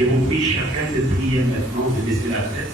Je vous prie chacun de prier maintenant, de baisser la tête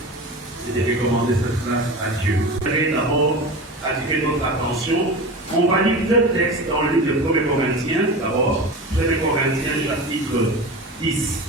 et de recommander cette place à Dieu. Je voudrais d'abord attirer notre attention. On va lire deux textes dans le livre de 1 Corinthiens. D'abord, 1 Corinthiens chapitre 10.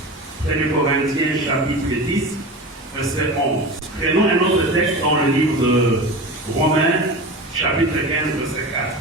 1 Corinthiens chapitre 10, verset 11. Prenons un autre texte dans le livre de Romains, chapitre 15, verset 4.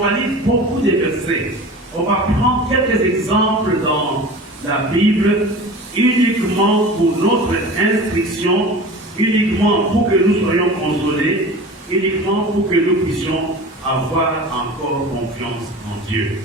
On va lire beaucoup de versets. On va prendre quelques exemples dans la Bible, uniquement pour notre instruction, uniquement pour que nous soyons consolés, uniquement pour que nous puissions avoir encore confiance en Dieu.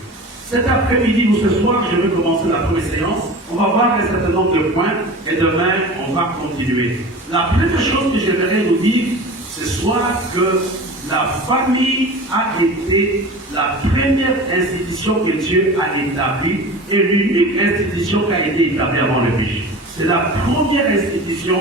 Cet après-midi ou ce soir, je vais commencer la première séance. On va voir un certain nombre de points et demain, on va continuer. La première chose que j'aimerais vous dire ce soir, que la famille a été la première institution que Dieu a établie et l'unique institution qui a été établie avant le péché. C'est la première institution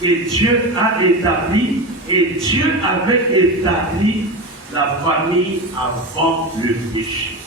que Dieu a établie et Dieu avait établi la famille avant le péché.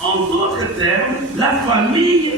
En d'autres termes, la famille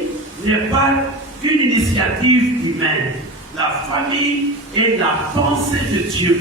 n'est pas une initiative humaine. La famille est la pensée de Dieu.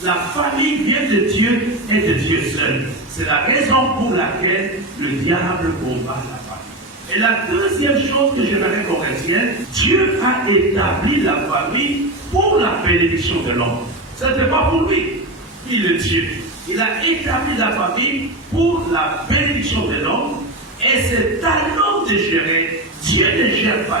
La famille vient de Dieu et de Dieu seul. C'est la raison pour laquelle le diable combat la famille. Et la deuxième chose que j'aimerais qu'on retienne, Dieu a établi la famille pour la bénédiction de l'homme. Ce n'était pas pour lui, il est Dieu. Il a établi la famille pour la bénédiction de l'homme. Et c'est à l'homme de gérer. Dieu ne gère pas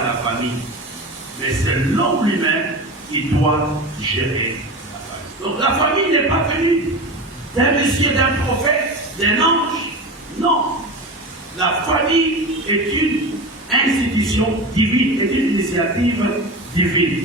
la famille. Mais c'est l'homme lui-même qui doit gérer. Donc la famille n'est pas venue d'un monsieur, d'un prophète, d'un ange. Non. La famille est une institution divine, est une initiative divine.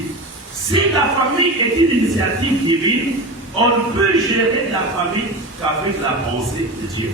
Si la famille est une initiative divine, on ne peut gérer la famille qu'avec la pensée de Dieu.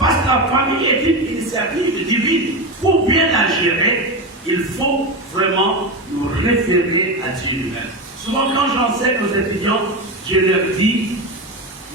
Parce que la famille est une initiative divine. Pour bien la gérer, il faut vraiment nous référer à Dieu lui-même. Souvent quand j'enseigne aux étudiants, je leur dis,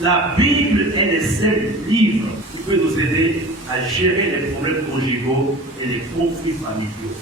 la Bible est le seul livre qui peut nous aider à gérer les problèmes conjugaux et les conflits familiaux.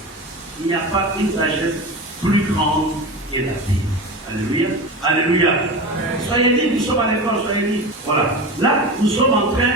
Il n'y a pas une sagesse plus grande que la Bible. Alléluia. Alléluia. Amen. Soyez libres, nous sommes à l'école, soyez libres. Voilà. Là, nous sommes en train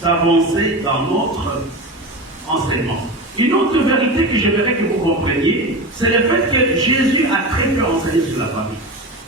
d'avancer dans notre enseignement. Une autre vérité que j'aimerais que vous compreniez, c'est le fait que Jésus a très peu enseigné sur la famille.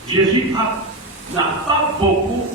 Jésus n'a pas beaucoup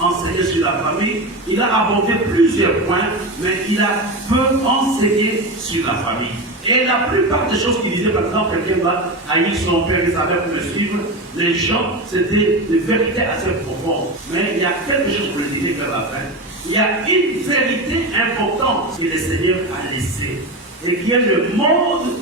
enseigné sur la famille. Il a abordé plusieurs points, mais il a peu enseigné sur la famille. Et la plupart des choses qu'il disait, par exemple, quelqu'un va haïr son père, il savait pour le suivre. Les gens, c'était des vérités assez profondes. Mais il y a quelque chose pour le dire vers la fin. Il y a une vérité importante que le Seigneur a laissée. Et qui est le mode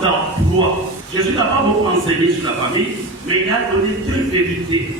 d'emploi. Jésus n'a pas beaucoup enseigné sur la famille, mais il a donné deux vérités.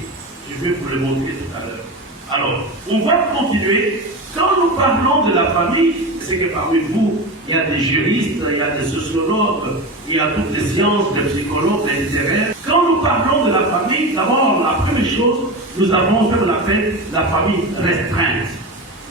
Je vais vous le montrer tout à l'heure. Alors, on va continuer. Quand nous parlons de la famille, c'est que parmi vous, il y a des juristes, il y a des sociologues, il y a toutes les sciences, des psychologues, des littéraires. Quand nous parlons de la famille, d'abord, la première chose, nous avons ce qu'on appelle la famille restreinte.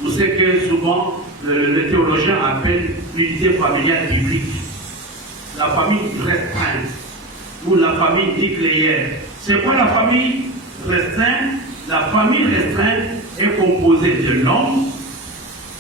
Vous savez que souvent, les théologiens appellent l'unité familiale biblique. La famille restreinte ou la famille nucléaire. C'est quoi la famille restreinte? La famille restreinte est composée de l'homme,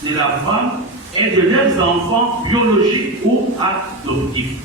de la femme et de leurs enfants biologiques ou adoptifs.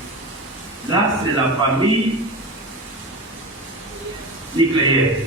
Là, c'est la famille nucléaire.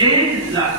Et là,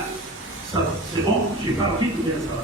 c'est bon? Je n'ai pas vite ou bien ça va?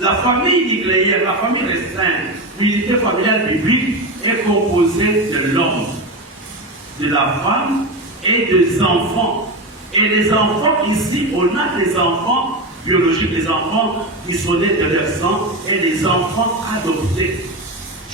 La famille nucléaire, la famille restreinte, l'unité familiale biblique est composée de l'homme, de la femme et des enfants. Et les enfants ici, on a des enfants biologiques, les enfants qui sont nés de leur sang et les enfants adoptés.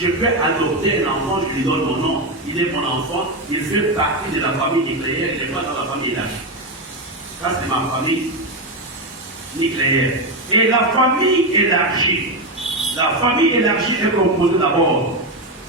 Je peux adopter un enfant, je lui donne mon nom, il est mon enfant, il fait partie de la famille nucléaire, il n'est pas dans la famille élargie. Ça, c'est ma famille nucléaire. Et la famille élargie. La famille élargie est composée d'abord.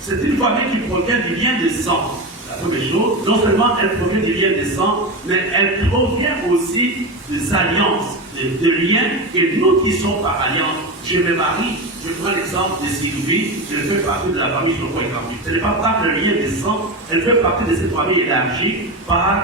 C'est une famille qui provient du lien de sang. La première chose, non seulement elle provient du lien de sang, mais elle provient aussi des alliances, de liens, et nous qui sommes par alliance. Je me marie, Je prends l'exemple de Sylvie, je fais partie de la famille Joko et Kambi. Ce n'est pas par le lien de sang, elle fait partie de cette famille élargie par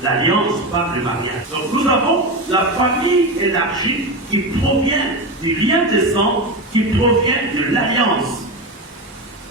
l'alliance, par le mariage. Donc nous avons la famille élargie qui provient du lien de sang, qui provient de l'alliance.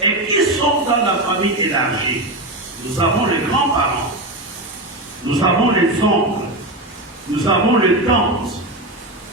Et qui sont dans la famille élargie? Nous avons les grands-parents, nous avons les oncles, nous avons les tantes,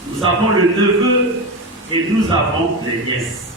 nous avons le neveu et nous avons les nièces.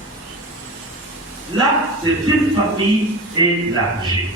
Là, c'est une famille élargie.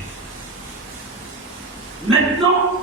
Maintenant,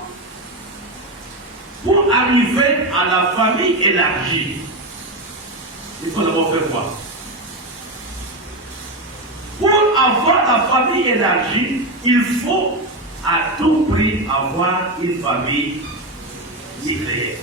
pour arriver à la famille élargie, il faut d'abord faire quoi? Pour avoir la famille élargie, il faut à tout prix avoir une famille nucléaire.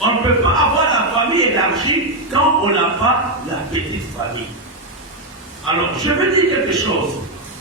On ne peut pas avoir la famille élargie quand on n'a pas la petite famille. Alors, je veux dire quelque chose.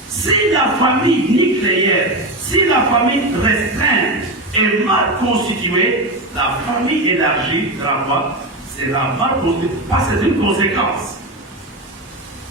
Si la famille nucléaire, si la famille restreinte est mal constituée, la famille élargie sera mal constituée. Parce que c'est une conséquence.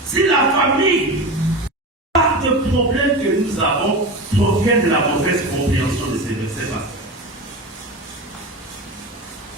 Si la famille, part de problèmes que nous avons, provient de la mauvaise compréhension de ces versets.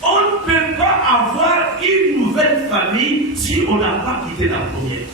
On ne peut pas avoir une nouvelle famille si on n'a pas quitté la première.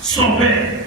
Son père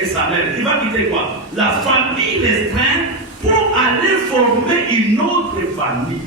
et sa mère, il va quitter quoi? La famille restreinte pour aller former une autre famille.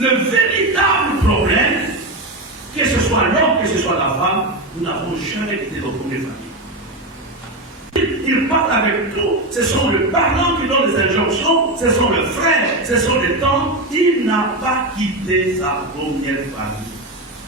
Le véritable problème, que ce soit l'homme, que ce soit la femme, nous n'avons jamais quitté notre première famille. Il parle avec tout. Ce sont les parents qui donnent les injonctions, ce sont les frères, ce sont les tantes. Il n'a pas quitté sa première famille.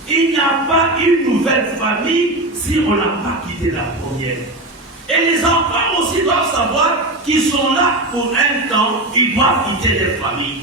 Il n'y a pas une nouvelle famille si on n'a pas quitté la première. Et les enfants aussi doivent savoir qu'ils sont là pour un temps, ils doivent quitter leur famille.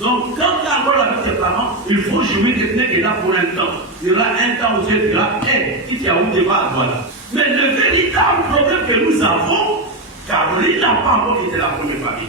Donc, quand tu as encore avec tes parents, il faut jouer quelqu'un qui est là pour un temps. Il y aura un temps où Dieu dira, hé, si tu as où tu vas à toi là. Mais le véritable problème que nous avons, Caroline n'a pas encore quitté la première famille.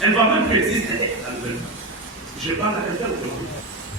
Elle va même exister la nouvelle famille. Je parle à quelqu'un aujourd'hui.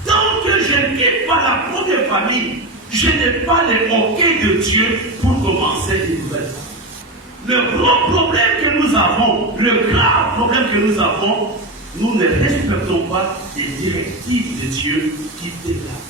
Tant que je ne quitte pas la première famille, je n'ai pas le hockey de Dieu pour commencer une nouvelle famille. Le gros problème que nous avons, le grave problème que nous avons, nous ne respectons pas les directives de Dieu qui déclarent.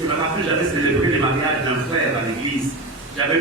Je me rappelle, j'avais célébré le mariage d'un frère à l'église. J'avais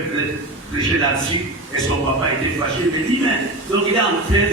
prêché là-dessus et son papa était fâché. Il me dit, mais donc il est en train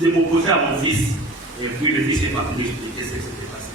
de m'opposer à mon fils. Et puis le fils est parti m'expliquer ce qui s'était passé.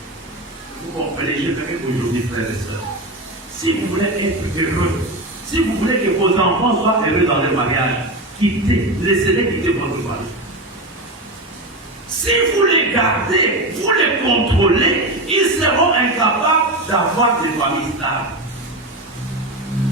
Vous comprenez, je dirais aujourd'hui, frères et sœurs, si vous voulez être heureux, si vous voulez que vos enfants soient heureux dans le mariage, laissez-les quitter votre famille. Si vous les gardez, vous les contrôlez, ils seront incapables d'avoir des familles stables.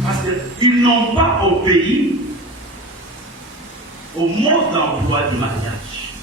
Parce qu'ils n'ont pas obéi au mode d'emploi du mariage,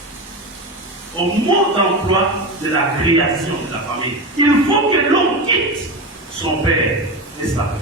au mode d'emploi de la création de la famille. Il faut que l'on quitte son père et sa mère.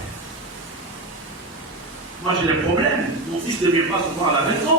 Moi j'ai des problèmes, mon fils ne vient pas souvent à la maison,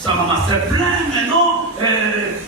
sa maman se plaint, mais non,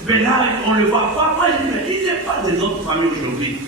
mais là on ne le voit pas. Moi je dis, mais il n'est pas de notre famille aujourd'hui.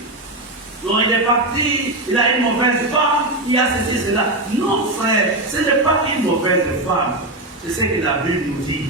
Donc il est parti, il a une mauvaise femme, il y a ceci, cela. Non frère, ce n'est pas une mauvaise femme. C'est ce que la Bible nous dit.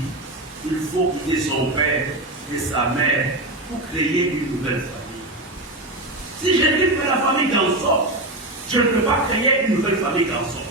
Il faut quitter son père et sa mère pour créer une nouvelle famille. Si je dis que la famille d'Anson, je ne peux pas créer une nouvelle famille d'Anson.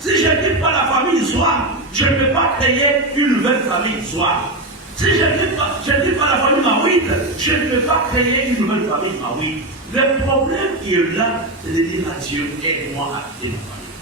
Si je ne dis pas la famille Zoar, je ne peux pas créer une nouvelle famille Zoar. Si je ne dis pas la famille Maouid, je ne peux pas créer une nouvelle famille Maouid. Le problème qui est là, c'est de dire à Dieu, aide-moi à quitter ma famille.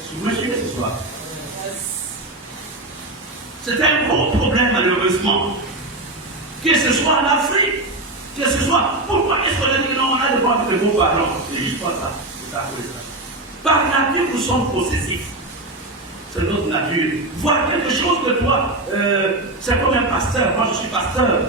Est-ce que vous me suivez ce soir? C'est un gros problème malheureusement. Que ce soit en Afrique, que ce soit. Pourquoi est-ce qu'on dit non, on a des droits de beaux parents? C'est juste pas ça. C'est ça. Par nature, nous sommes possessifs. C'est notre nature. Voir quelque chose de toi, c'est comme un pasteur. Moi, je suis pasteur.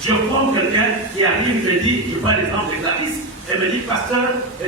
Je prends quelqu'un qui arrive, me dit, je prends l'exemple de Clarisse, elle me dit, pasteur,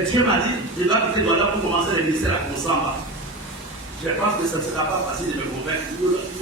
Dieu m'a dit, je dois quitter Douala pour commencer le ministère à Consamba. Je pense que ça ne sera pas facile de me convaincre.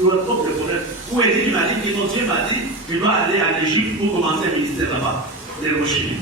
Nous avons le problème. Où est-il? Il m'a dit que mon Dieu m'a dit qu'il doit aller en Égypte pour commencer un ministère là-bas. Les rochers.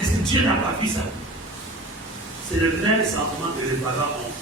Est-ce que Dieu n'a pas vu ça? C'est le même sentiment que les parents ont.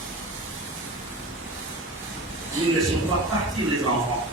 Ils ne laissons pas partir les enfants.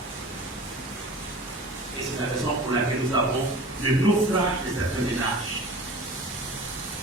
Et c'est la raison pour laquelle nous avons le naufrage de certains ménages.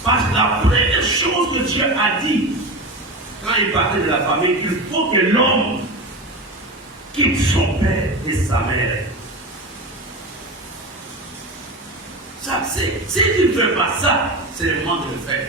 Parce que la première chose que Dieu a dit, quand il parlait de la famille, il faut que l'homme quitte son père et sa mère. Ça, si tu ne fais pas ça, c'est le moment de le faire.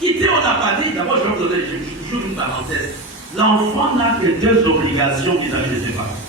Quitter, on n'a pas dit. D'abord, je vais vous donner toujours une parenthèse. L'enfant n'a que deux obligations qu'il a chez ses parents.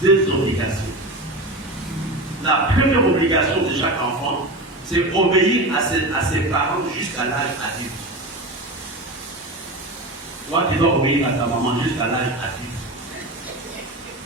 Deux obligations. La première obligation de chaque enfant, c'est obéir à ses parents jusqu'à l'âge adulte. Toi, tu dois obéir à ta maman jusqu'à l'âge adulte.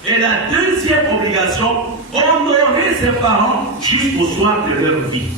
Et la deuxième obligation, honorer ses parents jusqu'au soir de leur vie.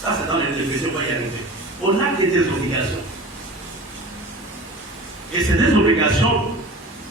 Ça, c'est dans les définitions qu'on y arrive. On n'a que des obligations. Et ces deux obligations,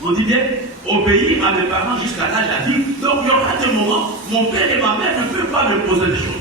on dit bien, obéir à mes parents jusqu'à l'âge adulte. Donc, il y aura des moments, mon père et ma mère ne peuvent pas me poser des choses.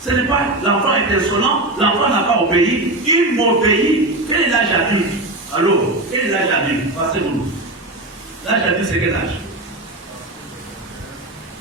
Ce n'est pas l'enfant est insolent, l'enfant n'a pas obéi, il m'obéit. Quel est l'âge adulte? Alors, quel est l'âge adulte? Passez-vous. L'âge adulte, c'est quel âge?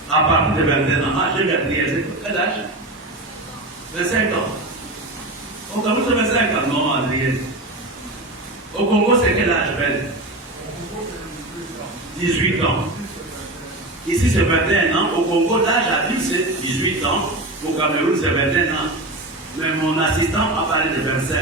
À partir de 21 ans. Ah, j'ai bien prié. Quel âge? 25 ans. Au Cameroun, c'est 25 ans. Non, Adrien. Au Congo, c'est quel âge, Ben? 18 ans. Ici, c'est 21 ans. Au Congo, l'âge adulte, c'est 18 ans. Au Cameroun, c'est 21 ans. Mais mon assistant a parlé de 25.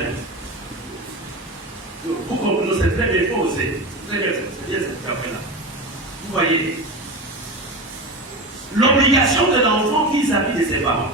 Vous comprenez, c'est très bien posé. C'est très bien, c'est bien cette café-là. Vous voyez, l'obligation de l'enfant vis-à-vis de ses parents.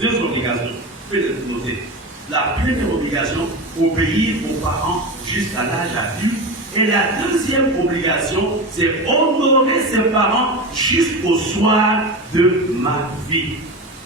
Deux obligations. Faites noter. La première obligation, obéir aux parents jusqu'à l'âge adulte. Et la deuxième obligation, c'est honorer ses parents jusqu'au soir de ma vie.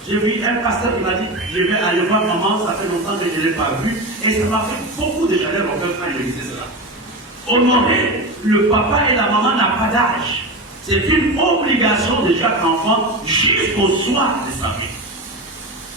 J'ai vu un pasteur qui m'a dit, je vais aller voir maman, ça fait longtemps que je ne l'ai pas vu, et ça m'a fait beaucoup de chaleur au cœur quand il disait cela. Honorer le papa et la maman n'a pas d'âge. C'est une obligation de chaque enfant jusqu'au soir de sa vie.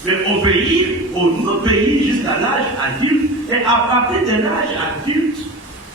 Mais obéir, on obéit jusqu'à l'âge adulte, et à partir de l'âge adulte,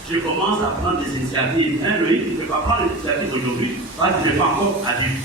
je commence à prendre des initiatives. Loïc, tu ne peux pas prendre l'initiative aujourd'hui, parce que tu n'es pas encore adulte.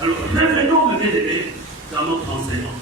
Alors, revenons, mes bien-aimés, dans notre enseignement.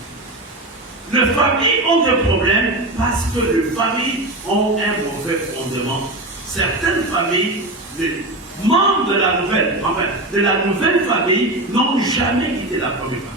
Les familles ont des problèmes parce que les familles ont un mauvais fondement. Certaines familles, les membres de la nouvelle famille n'ont jamais quitté la première famille.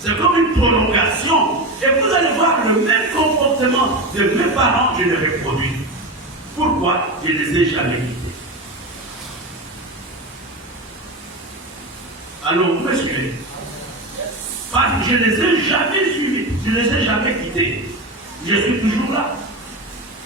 C'est comme une prolongation. Et vous allez voir le même comportement de mes parents, je les reproduis. Pourquoi? Je ne les ai jamais quittés. Alors, vous me suivez? Parce que je ne les ai jamais suivis, je ne les ai jamais quittés. Je suis toujours là.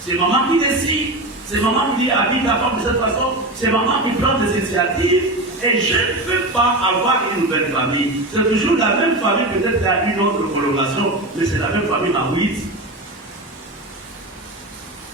C'est maman qui décide, c'est maman qui dit habille la femme de cette façon, c'est maman qui prend des initiatives, et je ne peux pas avoir une nouvelle famille. C'est toujours la même famille, peut-être qu'il y a une autre coloration, mais c'est la même famille en 8.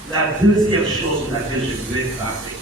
La deuxième chose sur laquelle je voulais parler,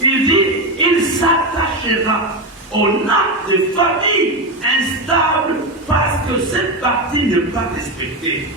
il dit, il s'attachera on a des familles instables parce que cette partie n'est pas respectée.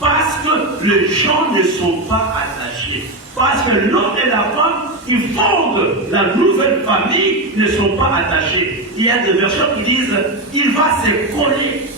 Parce que les gens ne sont pas attachés. Parce que l'homme et la femme qui fondent la nouvelle famille ne sont pas attachés. Il y a des versions qui disent il va se coller.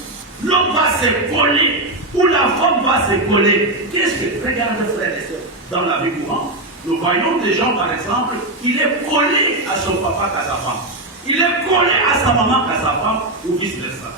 L'homme va se coller. Ou la femme va se coller. Qu'est-ce que, regardez frères et sœurs, dans la vie courante, nous voyons des gens par exemple, il est collé à son papa qu'à sa femme. Il est collé à sa maman qu'à sa femme, ou vice-versa.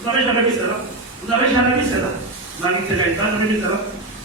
Vous n'avez jamais vu cela? Vous n'avez jamais vu cela? Vous n'avez jamais vu cela?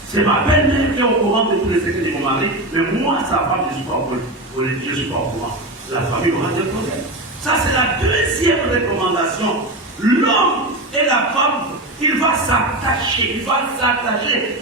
C'est ma belle-mère qui est au courant de tous les secrets de mon mari, mais moi, sa femme, je ne suis pas au courant. Je ne suis pas au courant. La famille aura des problèmes. Ça, c'est la deuxième recommandation. L'homme et la femme, il va s'attacher,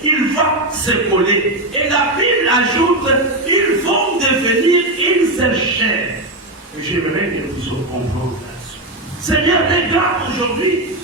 il va se coller. Et la Bible ajoute, ils vont devenir une seule chair. Et j'aimerais que nous nous comprenions là-dessus. Seigneur, regarde aujourd'hui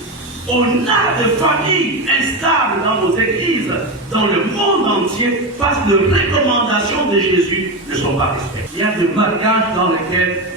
On a de familles instables dans nos églises, dans le monde entier, parce que les recommandations de Jésus ne sont pas respectées. Il y a des mariages dans lesquels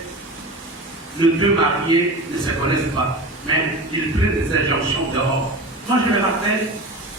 les deux mariés ne se connaissent pas, mais ils prennent des injonctions dehors. Moi, je me rappelle,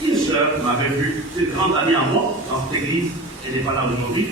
une sœur m'avait vu, c'est une grande amie à moi, dans cette église, elle n'est pas là aujourd'hui.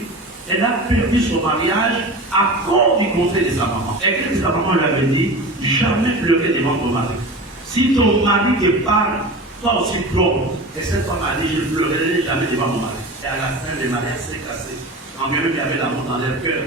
Elle a perdu son mariage à cause du conseil de sa maman. Et que sa maman lui avait dit, jamais pleurer devant ton mari. Si ton mari te parle, toi aussi pleure. Et cette femme a dit, je ne pleurerai jamais devant mon mari. Et à la fin, le mariage s'est cassé. Quand même, il y avait l'amour dans leur cœur,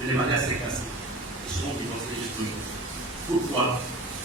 mais le mariage s'est cassé. Ils sont divorcés justement. Pourquoi?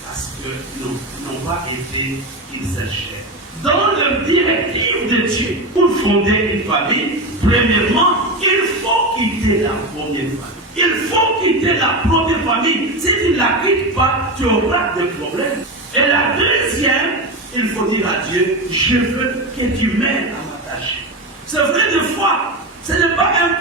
Parce qu'ils n'ont pas été une seule chair. Dans le directive de Dieu, pour fonder une famille, premièrement, il faut quitter la première famille. Il faut quitter la première famille. Si tu ne la quittes pas, tu auras des problèmes. Et la deuxième, il faut dire à Dieu, je veux que tu m'aides à m'attacher. C'est vrai, des fois, ce n'est pas un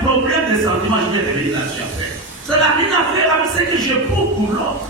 problème de sentiment, je vais revenir là-dessus après. Ça n'a rien à faire avec ce que je pour l'autre.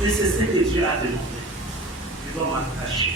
Mais c'est ce que Dieu a demandé. Je dois m'attacher.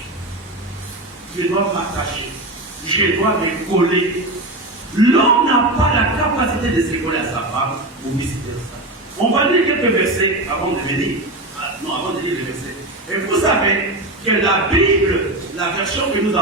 Je dois m'attacher. Je dois me coller. L'homme n'a pas la capacité de se coller à sa femme ou vice-versa. On va lire quelques versets avant de venir. Non, avant de lire les versets. Et vous savez que la Bible, la version que nous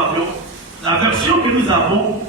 avons,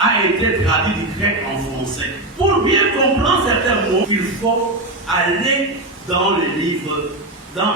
a été traduite du grec en français. Pour bien comprendre certains mots, il faut aller dans les livres.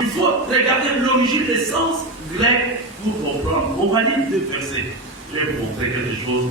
Il faut regarder l'origine, le sens grec pour comprendre. On va lire deux versets. Je vais vous montrer quelque chose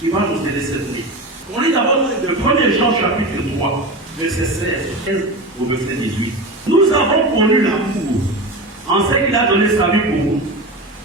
qui va nous aider cette nuit. On lit d'abord le 1er Jean chapitre 3, verset 16 au verset 18. Nous avons connu l'amour en ce qu'il a donné sa vie pour nous.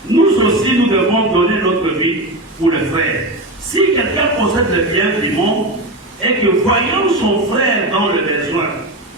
Nous aussi, nous devons donner notre vie pour les frères. Si quelqu'un possède le bien du monde et que voyant son frère dans le besoin,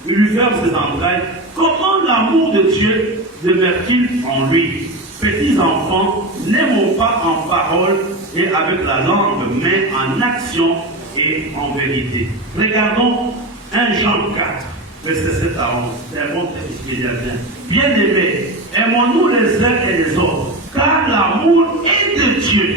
il lui ferme ses entrailles, comment l'amour de Dieu demeure-t-il en lui? Petits enfants, n'aimons pas en parole et avec la langue, mais en action et en vérité. Regardons 1 Jean 4, verset 7 à 11. C'est un bon texte qui vient bien. Bien-aimés, aimons-nous les uns et les autres, car l'amour est de Dieu.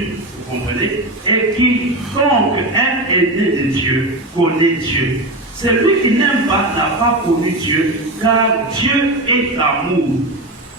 Vous comprenez? Et quiconque aime et né de Dieu, connaît Dieu. Celui qui n'aime pas n'a pas connu Dieu, car Dieu est amour.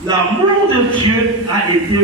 L'amour de Dieu a été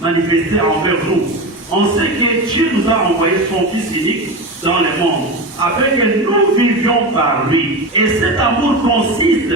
manifesté envers nous. On sait que Dieu nous a envoyé son Fils unique dans le monde, afin que nous vivions par lui. Et cet amour consiste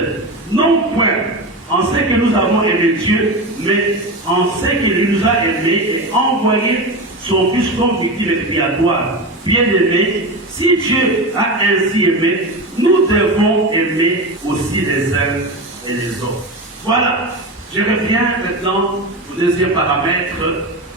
non point en ce que nous avons aimé Dieu, mais en ce qu'il nous a aimés et envoyé son Fils comme victime expiatoire. Bien-aimés, si Dieu a ainsi aimé, nous devons aimer aussi les uns et les autres. Voilà, je reviens maintenant au deuxième paramètre,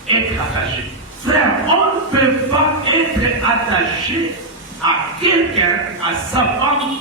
être attaché. Frère, on ne peut pas être attaché à quelqu'un, à sa femme,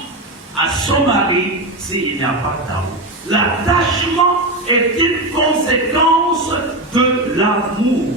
à son mari, s'il n'y a pas d'amour. L'attachement est une conséquence de l'amour.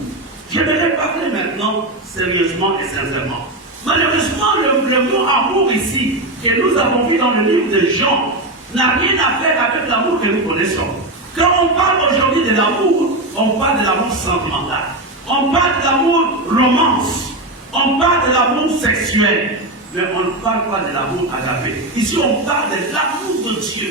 Je vais parler maintenant sérieusement et sincèrement. Malheureusement, le mot amour ici, que nous avons vu dans le livre de Jean, n'a rien à faire avec l'amour que nous connaissons. Quand on parle aujourd'hui de l'amour, on parle de l'amour sentimental. On parle de l'amour romance. On parle de l'amour sexuel. Mais on ne parle pas de l'amour agapé. Ici, on parle de l'amour de Dieu.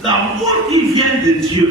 L'amour qui vient de Dieu.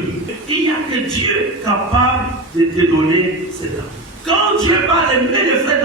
Il n'y a que Dieu capable de te donner cet amour. Quand Dieu parle d'aimer le frère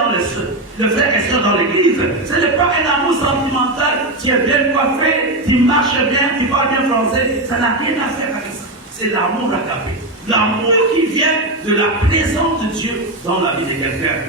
et sœur dans l'église, ce n'est pas un amour sentimental. Tu es bien coiffé, tu marches bien, tu parles bien français. Ça n'a rien à faire avec ça. C'est l'amour agapé. L'amour qui vient de la présence de Dieu dans la vie de quelqu'un.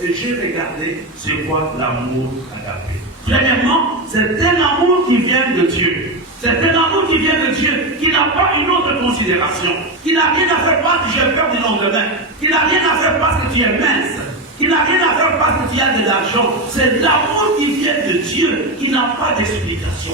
Et j'ai regardé c'est quoi l'amour agapé. Premièrement, c'est un amour qui vient de Dieu. C'est un amour qui vient de Dieu, qui n'a pas une autre considération, qui n'a rien à faire parce que j'ai peur du lendemain, qui n'a rien à faire parce que tu es mince, qui n'a rien à faire parce que tu as de l'argent. C'est l'amour qui vient de Dieu, qui n'a pas d'explication.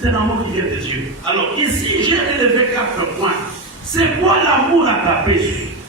C'est un amour qui vient de Dieu. Alors ici, j'ai relevé 4 points. C'est quoi l'amour agapé?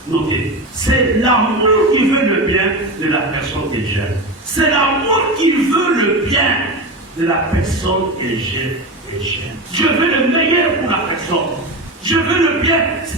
Notez, c'est l'amour qui veut le bien de la personne que j'aime. C'est l'amour qui veut le bien de la personne que j'aime. Je veux le meilleur pour la personne. Je veux le bien.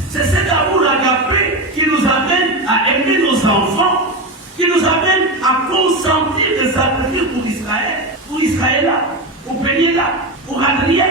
C'est cet amour agapé qui nous amène à aimer nos enfants, qui nous amène à consentir des sacrifices pour Israël, pour Israël, pour Péniela, pour Adrien,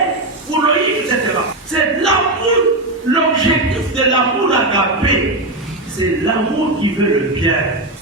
pour Loïc, etc. C'est l'amour, l'objectif de l'amour agapé, c'est l'amour qui veut le bien.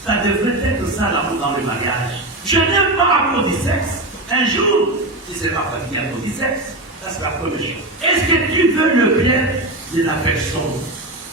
Ça devrait être ça l'amour dans le mariage. Je n'aime pas à cause du sexe. Un jour, si c'est pas fatigué à cause du sexe, ça sera pas le chose. Est-ce que tu veux le bien de la personne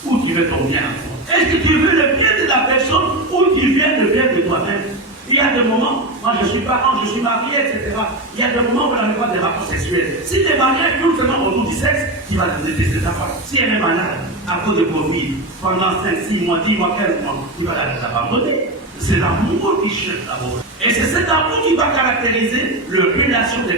ou tu veux ton bien à toi? Est-ce que tu veux le bien de la personne ou tu veux le bien de toi-même? Il y a des moments, moi je suis parent, je suis marié, etc. Il y a des moments où on n'avait pas des rapports sexuels. Si tu es marié tout seulement autour du sexe, tu vas te détester ta femme. Si elle est malade à cause de Covid, pendant 5, 6 mois, 10 mois, 15 mois, tu vas l'abandonner. C'est l'amour qui cherche l'amour. Et c'est cet amour qui va caractériser la relation des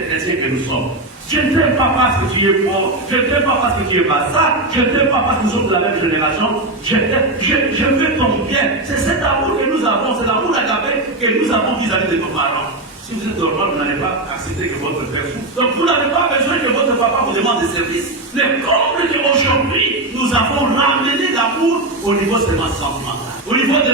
chrétiens que nous sommes. Je ne t'aime pas parce que tu es pauvre, je ne t'aime pas parce que tu es pas ça, je ne t'aime pas parce que nous sommes de la même génération, je veux ton bien. C'est cet amour que nous avons, c'est l'amour agapé que nous avons vis-à-vis de nos parents. Si vous êtes normal, vous n'allez pas accepter que votre père souffre. Donc vous n'avez pas besoin que votre papa vous demande des services. Le comble qu'aujourd'hui, nous avons ramené l'amour au niveau seulement sentimental. Au niveau de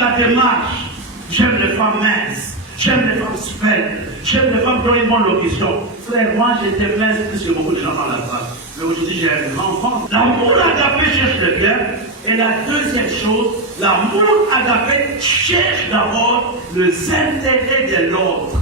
la démarche, j'aime les femmes minces. J'aime les femmes sphères, j'aime les femmes dont ils m'ont l'occasion. Frère, moi j'étais mince plus que beaucoup de gens dans la salle. Mais aujourd'hui j'ai un enfant. L'amour agapé cherche le bien. Et la deuxième chose, l'amour agapé cherche d'abord les intérêts de l'autre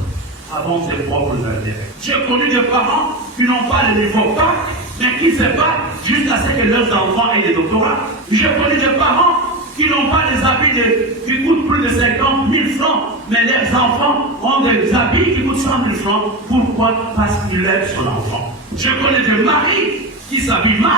avant ses propres intérêts. J'ai connu des parents qui n'ont pas le niveau bac, mais qui se battent jusqu'à ce que leurs enfants aient des doctorats. J'ai connu des parents qui n'ont pas des habits qui coûtent plus de 50 000 francs, mais leurs enfants ont des habits qui coûtent 100 000 francs. Pourquoi? Parce qu'ils aiment son enfant. Je connais des maris qui s'habillent mal,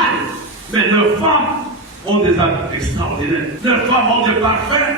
mais leurs femmes ont des habits extraordinaires. Leurs femmes ont des parfums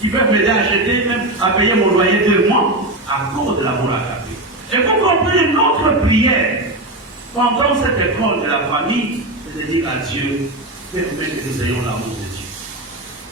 qui peuvent m'aider à acheter, même à payer mon loyer 2 mois, à cause de l'amour agapé. Et vous comprenez notre prière pendant cette école de la famille, c'est de dire à Dieu, permets que nous ayons l'amour de Dieu.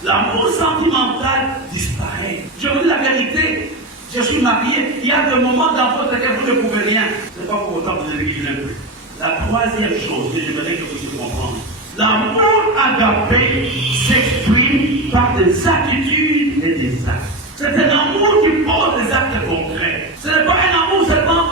L'amour sentimental disparaît. Je vous dis la vérité, je suis marié, il y a des moments dans votre vie où vous ne pouvez rien. Ce n'est pas pour autant que vous avez vu un peu. La troisième chose que j'aimerais que vous puissiez comprendre, l'amour agapé s'exprime par des attitudes et des actes. C'est un amour qui pose des actes concrets. Ce n'est pas un amour seulement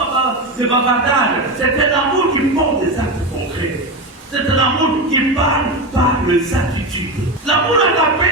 de bavardage, c'est un amour qui pose des actes concrets. C'est un amour qui parle par les attitudes. L'amour agapé,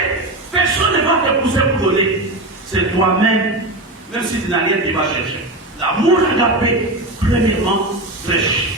personne ne va te pousser pour donner. C'est toi-même, même si tu n'as rien, tu vas chercher. L'amour agapé, premièrement,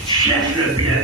cherche le bien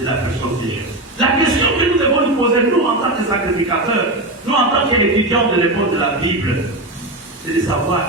de la personne qui cherche. La question que nous devons nous poser, nous en tant que sacrificateurs, nous en tant qu'étudiants de l'école de la Bible, c'est de savoir,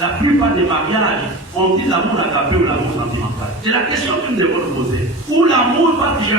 la plupart des mariages, on dit l'amour agapé ou l'amour sentimental. C'est la question que nous devons nous poser. Ou l'amour parce que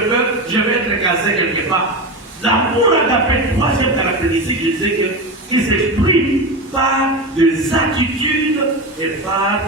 je veux être casé quelque part. L'amour agapé, troisième caractéristique, je disais qu'il s'exprime par des attitudes et par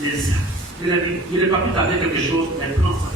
des actes. Je n'ai pas pu t'amener quelque chose, mais prends ça.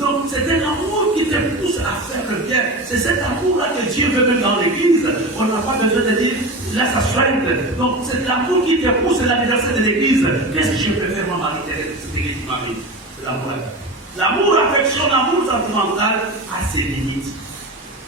Donc, c'est un amour qui te pousse à faire le bien. C'est cet amour-là que Dieu veut mettre dans l'église. On n'a pas besoin de dire, laisse ça soigne. Donc, c'est l'amour qui te pousse, c'est l'anniversaire de l'église. Qu'est-ce que je peux faire, mon mari, cette église qui m'arrive? C'est l'amour agapé. L'amour affection, l'amour sentimental a ses limites.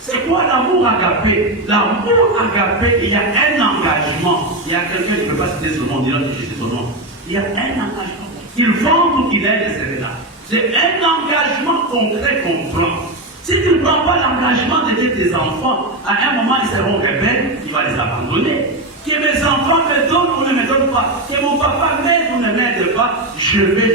C'est quoi l'amour agapé? L'amour agapé, il y a un engagement. Il y a quelqu'un qui ne peut pas citer son nom, il dira que je sais son nom. Il y a un engagement. Il vend ou qu'il aide, c'est là. C'est un engagement concret qu'on prend. Si tu ne prends pas l'engagement d'aider tes enfants, à un moment ils seront rebelles, il va les abandonner. Que mes enfants me donnent ou ne me donnent pas, que mon papa m'aide ou ne m'aide pas, je vais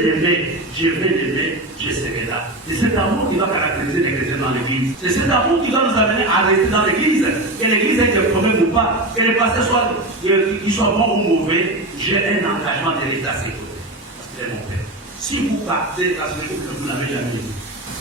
l'aimer, je serai là. C'est cet amour qui va caractériser les chrétiens dans l'église. C'est cet amour qui va nous amener à rester dans l'église. Que l'église ait des problèmes ou pas, que les pasteurs soient bons ou mauvais, j'ai un engagement de l'État à ses côtés. Parce qu'il est mon père. Si vous partez dans ce que vous n'avez jamais vu,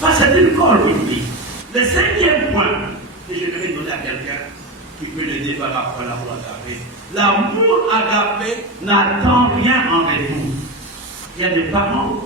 parce que c'est une corde qui. Le cinquième point que je vais donner à quelqu'un qui peut l'aider par rapport à l'amour agapé. L'amour agapé n'attend rien en retour. Il y a des parents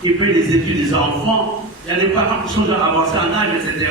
qui payent les études des enfants, il y a des parents qui sont déjà avancés en âge, etc.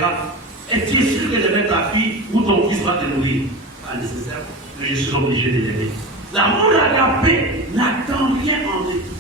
Et tu es sûr que de mettre ta fille ou ton fils va te nourrir. Pas nécessaire, mais je suis obligé de l'aider. L'amour agapé n'attend rien en retour.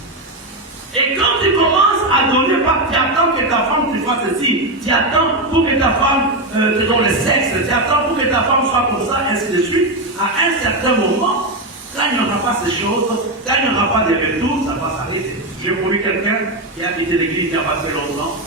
Et quand tu commences à donner, tu attends que ta femme te fasse ceci, tu attends pour que ta femme dans le sexe, tu attends pour que ta femme soit comme ça, ainsi de suite. À un certain moment, quand il n'y aura pas ces choses, quand il n'y aura pas de retour, ça va s'arrêter. J'ai connu quelqu'un qui a quitté l'église il n'y a pas très longtemps.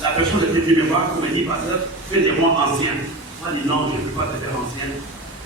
La personne était venue me voir pour me dire, pasteur, fais des mois anciens. Moi, je dis non, je ne peux pas te faire ancien.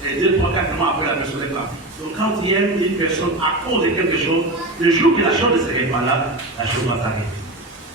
Et 2, 3, 4 mois après, la personne est là. Donc, quand il aime une personne à cause de quelque chose, le jour que la chose ne serait pas là, la chose va s'arrêter.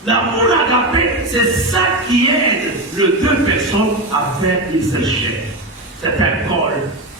L'amour agapé, c'est ça qui aide les deux personnes à faire une seule chair. C'est un col,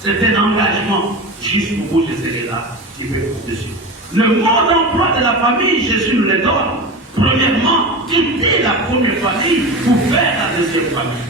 c'est un engagement. Juste pour vous, je serai là, qui peut compter sur vous. Le mot d'emploi de la famille, Jésus nous le donne. Premièrement, quitter la première famille pour faire la deuxième famille.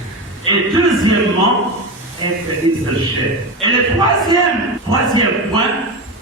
Et deuxièmement, être une seule chair. Et le troisième point,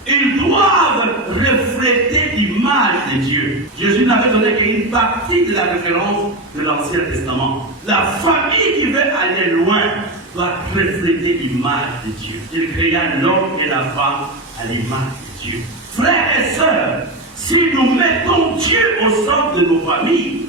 ils doivent refléter l'image de Dieu. Jésus n'avait donné qu'une partie de la référence de l'Ancien Testament. La famille qui veut aller loin doit refléter l'image de Dieu. Il créa l'homme et la femme à l'image de Dieu. Frères et sœurs, si nous mettons Dieu au centre de nos familles,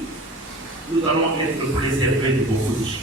nous allons être préservés de beaucoup de choses.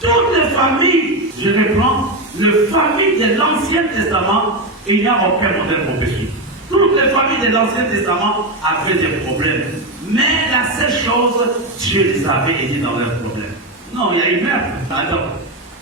Toutes les familles, je reprends, les familles de l'Ancien Testament, il n'y a aucun modèle professionnel. Toutes les familles de l'Ancien Testament avaient des problèmes. Mais la seule chose, Dieu les avait aidés dans leurs problèmes. Non, il y a eu meurtre. Attends.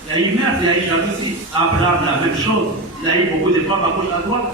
Il y a eu meurtre, il y a eu jalousie. Abraham, la même chose. Il a eu beaucoup de femmes à gauche à droite.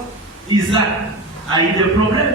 Isaac a eu des problèmes.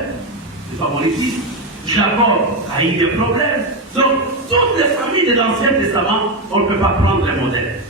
C'est favoritisme. Jacob a eu des problèmes. Donc, toutes les familles de l'Ancien Testament, on ne peut pas prendre un modèle.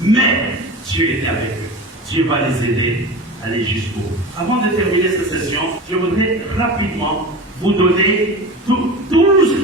Mais Dieu était avec eux. Dieu va les aider à aller jusqu'au bout. Avant de terminer cette session, je voudrais rapidement vous donner 12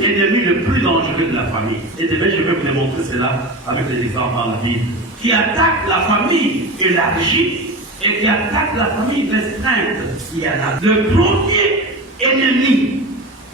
ennemis les plus dangereux de la famille. Et demain, je vais vous démontrer cela avec des exemples dans la Bible. Qui attaquent la famille élargie et qui attaquent la famille restreinte. Il y en a. Le premier ennemi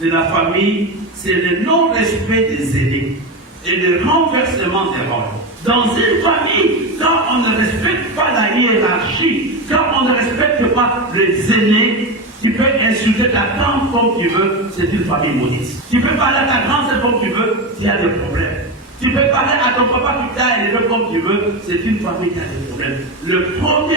de la famille, c'est le non-respect des aînés et le renversement des rôles. Dans une famille, quand on ne respecte pas la hiérarchie, quand on ne respecte pas les aînés, tu peux insulter ta tante comme tu veux, c'est une famille maudite. Tu peux parler à ta grande-sœur comme tu veux, il y a des problèmes. Tu peux parler à ton papa qui t'a élevé comme tu veux, c'est une famille qui a des problèmes. Le premier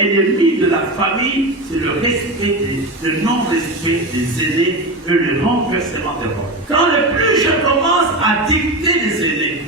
ennemi de la famille, c'est le non-respect des aînés et le renversement des rôles. Quand les plus jeunes commencent à dicter les aînés,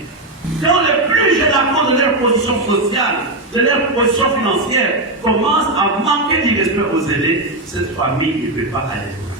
quand les plus jeunes, à cause de leur position sociale, de leur position financière, commencent à manquer du respect aux aînés, cette famille ne peut pas aller loin.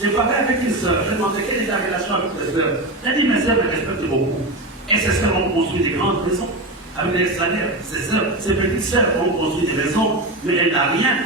J'ai parlé avec une sœur, je lui ai demandé quelle est ta relation avec tes sœurs. Elle dit, mes sœurs me respectent beaucoup. Et ses sœurs ont construit des grandes maisons avec des salaires. Ses petites sœurs ont construit des maisons, mais elle n'a rien.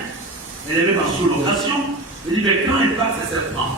Elle est même en sous-location. Elle dit, mais quand elle part, c'est cette femme.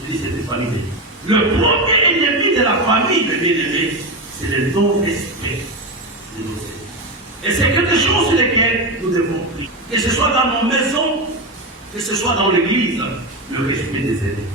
Je dis, c'est des familles. Le premier ennemi de la famille de bien-aimés, c'est le non-respect de nos aînés. Et c'est quelque chose sur lequel nous devons prier. Que ce soit dans nos maisons, que ce soit dans l'église, le respect des aînés.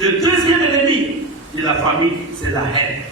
Le deuxième ennemi de la famille, c'est la haine.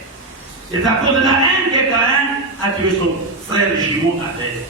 C'est à cause de la haine que Caïn a tué son frère jumeau Abel.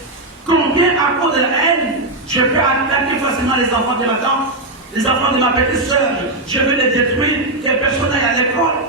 Combien à cause de la haine, je peux attaquer facilement les enfants de ma tante, les enfants de ma petite sœur, je veux les détruire, que personne n'aille à l'école.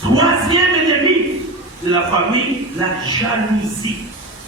Troisième ennemi de la famille, la jalousie.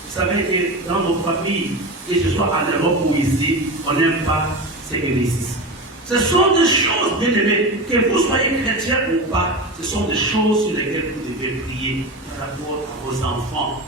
Vous savez que dans nos familles, que ce soit en Europe ou ici, on n'aime pas ce qui existe. Ce sont des choses, bien aimées, que vous soyez chrétien ou pas, ce sont des choses sur lesquelles vous devez prier par rapport à vos enfants.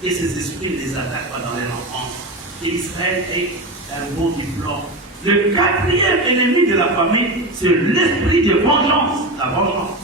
Et ces esprits ne les attaquent pas dans leur enfance. Et Israël est un bon diplôme. Le quatrième ennemi de la famille, c'est l'esprit de vengeance, la vengeance.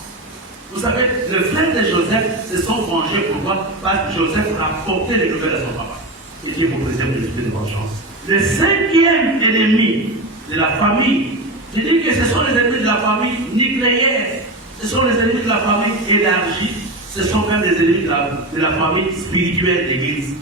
Vous savez, le frère de Joseph se sont vengés. Pourquoi? Parce que Joseph a porté les nouvelles à son papa. Et Dieu vous préserve de l'esprit de vengeance. Le cinquième ennemi de la famille, je dis que ce sont les ennemis de la famille nucléaire, ce sont les ennemis de la famille élargie, ce sont même les ennemis de la famille spirituelle de l'Église.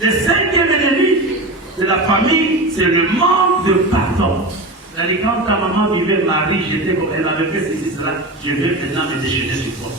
Le cinquième ennemi de la famille, c'est le manque de pardon. C'est-à-dire, quand ta maman vivait Marie, j'étais comme elle avait fait ceci, cela, je vais maintenant me déchaîner sur toi.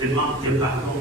Le manque de pardon.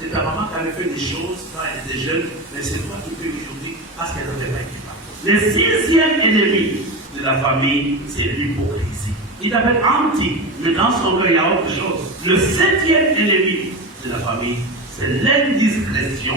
C'est ta maman qui avait fait des choses quand elle était jeune, mais c'est toi qui peux aujourd'hui parce qu'elle n'avait pas été pardon. Le sixième ennemi de la famille, c'est l'hypocrisie. Il avait anti, mais dans son cœur, il y a autre chose. Le septième ennemi de la famille, c'est l'indiscrétion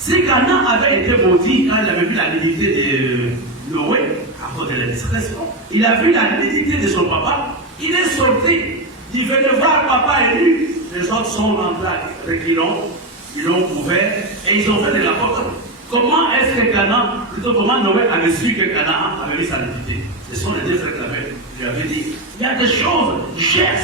Si Canaan avait été maudit quand il avait vu la nudité de Noé, à cause de la discrétion, il a vu la nudité de son papa, il est sorti, il veut de voir papa est nu. Les autres sont rentrés avec ils l'ont couvert et ils ont fait de la porte. Comment est-ce que Canaan, plutôt comment Noé avait su que Canaan avait vu sa nudité? Ce sont les deux frères qui lui avaient dit, il y a des choses, gère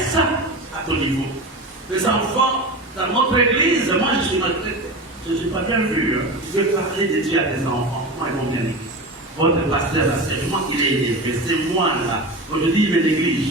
ça à ton niveau. Les enfants, dans notre église, moi je suis je ne suis pas bien vu. Je veux parler de Dieu à des enfants. Moi, ils vont bien l'église. Votre pasteur, c'est moi qui l'ai élevé. C'est moi là. Aujourd'hui, il me néglige.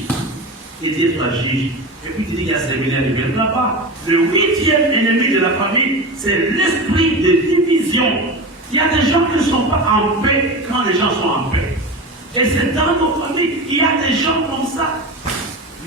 Et Dieu soit juge. Et puis tu dis qu'il y a séminaire, il ne viendra pas. Le 8e ennemi de la famille, c'est l'esprit de division. Il y a des gens qui ne sont pas en paix quand les gens sont en paix. Et c'est dans nos familles, il y a des gens comme ça.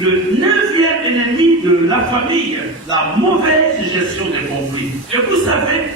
Le 9e ennemi de la famille, la mauvaise gestion des conflits. Et vous savez,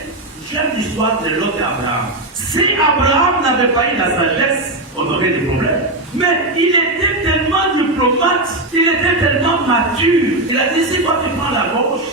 j'aime l'histoire de Lot et Abraham. Si Abraham n'avait pas eu la sagesse, on aurait des problèmes. Mais il était tellement diplomate, il était tellement mature. Il a dit, si toi tu prends la gauche,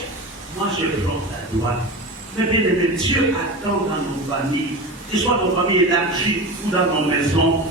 moi je prends la droite. Mais bien aimé, Dieu attend dans nos familles, que ce soit nos familles élargies ou dans nos maisons,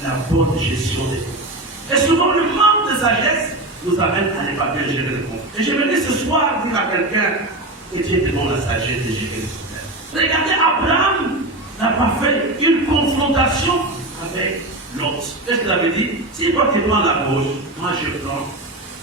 la bonne gestion des conflits. Et souvent le manque de sagesse nous amène à ne pas bien gérer les conflits. Et je me dis ce soir, dire à quelqu'un que Dieu te donne la sagesse de gérer les problèmes. Regardez, Abraham n'a pas fait une confrontation avec l'autre. Qu'est-ce qu'il avait dit? Si toi tu prends la gauche, moi je prends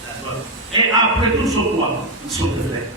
la droite. Et après tout son quoi? Ils sont des frères.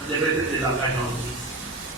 On devrait être des enfants gentils.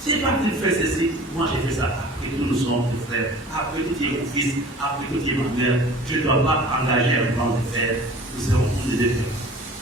Si toi tu fais ceci, moi je fais ça. Après tout nous sommes des frères. Après tout tu es mon fils. Après tout tu es ma mère. Je ne dois pas engager un plan de fer. Nous serons tous les deux.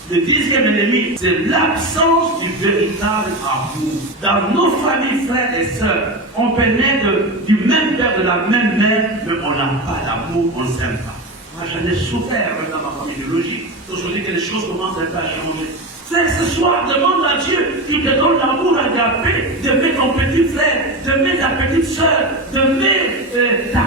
Le 10e ennemi, c'est l'absence du véritable amour. Dans nos familles, frères et sœurs, on peut naître du même père, de la même mère, mais on n'a pas d'amour, on ne s'aime pas. Moi, j'en ai souffert dans ma famille biologique. Aujourd'hui, que les choses commencent un peu à changer. C'est ce soir, demande à Dieu qu'il te donne l'amour agapé, d'aimer ton petit frère, d'aimer ta petite sœur, d'aimer ta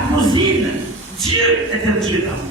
cousine. Dieu est un Dieu d'amour.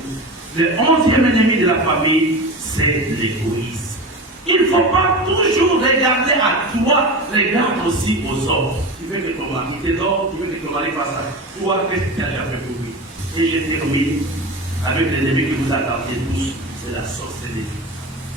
Le 11e ennemi de la famille, c'est l'égoïsme. Il ne faut pas toujours regarder à toi, regarde aussi aux autres. Tu veux que ton mari te dort, tu veux que ton mari fasse ça. Toi, qu'est-ce que tu as fait pour lui? Et je termine avec l'ennemi que vous attendez tous, c'est la sorcellerie.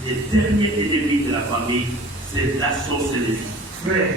Le dernier ennemi de la famille, c'est la sorcellerie. Frère,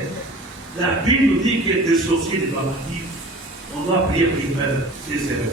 la Bible nous dit que des sorciers ne doivent pas vivre. On doit prier pour qu'ils peuvent se séparer.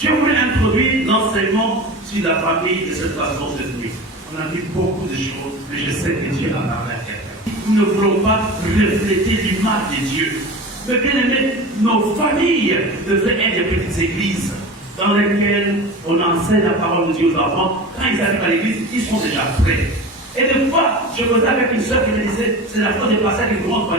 Je voulais introduire l'enseignement sur la famille de cette façon cette nuit. On a dit beaucoup de choses, mais je sais que Dieu a parlé à quelqu'un. Nous ne voulons pas refléter l'image de Dieu. Mais bien aimé, nos familles devraient être des petites églises dans lesquelles on enseigne la parole de Dieu aux enfants. Quand ils arrivent à l'église, ils sont déjà prêts. Et des fois, je faisais avec une soeur qui me disait, c'est la fois des pasteurs qui commencent par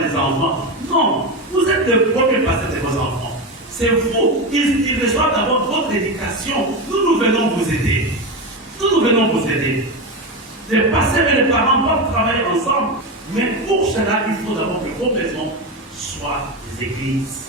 les enfants. Non, vous êtes le premier pasteur de vos enfants. C'est vous. Ils reçoivent d'abord votre éducation. Nous venons vous aider. Nous venons vous aider. Les pasteurs et les parents doivent travailler ensemble. Mais pour cela, il faut d'abord que vos maisons soient des églises.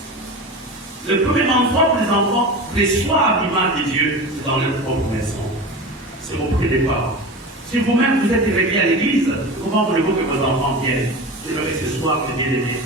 Le premier endroit pour les enfants reçoivent l'image de Dieu, c'est dans leur propre maison. C'est auprès des parents. Si vous-même vous êtes irrégulier à l'église, comment voulez-vous que vos enfants viennent? J'aimerais ce soir que bien aimé.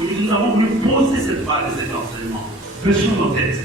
Nous avons voulu poser cette base de cet enseignement. Baissons nos têtes.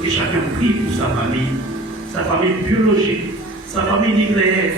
Que chacun prie pour sa famille biologique, sa famille nucléaire,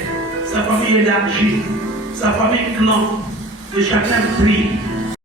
sa famille élargie, sa famille clan. Que chacun prie